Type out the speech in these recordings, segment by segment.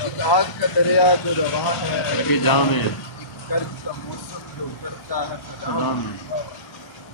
ایک آگ کا دریا جو رواں ہے کبھی جام ہے ایک گرد کا موسم جو کرتا ہے جام خدام ہے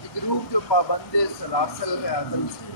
ایک روح جو پابند سلاسل ہے ازل سے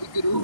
ایک روح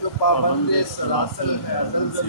جو پابند سلاسل ہے ازل سے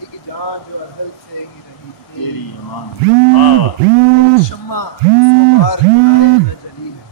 ایک جان جو ازل سے ہی رہی تیری امان ایک شمع سوبار جلائے نہ جلی ہے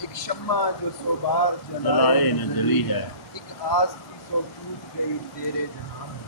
ایک شمع جو سوبار جلائے نہ جلی ہے ایک آس کی سو ٹوٹ گئی تیرے جہان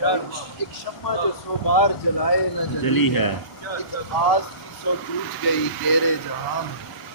ایک شمع جو سوبار جلائے نہ جلی ہے ایک آس کی سو ٹوٹ گئی تیرے جہان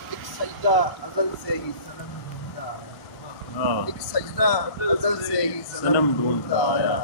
ایک سجدہ ازل سے ہی صنم ڈھونڈتا آیا ایک سجدہ ازل سے ہی صنم ڈھونڈتا آیا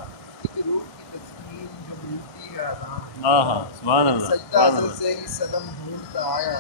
ایک روح کی تسکین جو ملتی ہے عذاب سبحان اللہ سجدہ ازل سے ہی صنم ڈھونڈتا آیا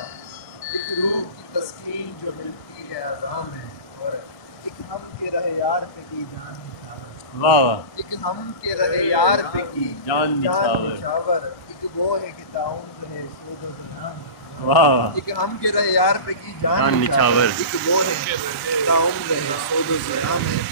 ایک روح کی تسکین جو ملتی ہے عذاب میں اور ایک ہم کے رہے یار پہ کی جان نچھاور ایک ہم کے رہے یار پہ کی جان نچھاور ایک وہ ہے کہ تعاون رہے سود و زنان ایک ہم کے رہے یار پہ کی جان نچھاور ایک وہ ہے کہ تعاون رہے سود و زنان ہے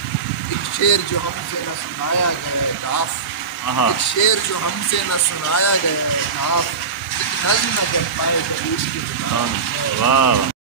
ایک شعر جو ہم سے نہ سنایا گیا ہے کاف ایک شعر جو ہم سے نہ سنایا گیا ہے کاف ایک نظم نہ کر پائے جبیر کی زبان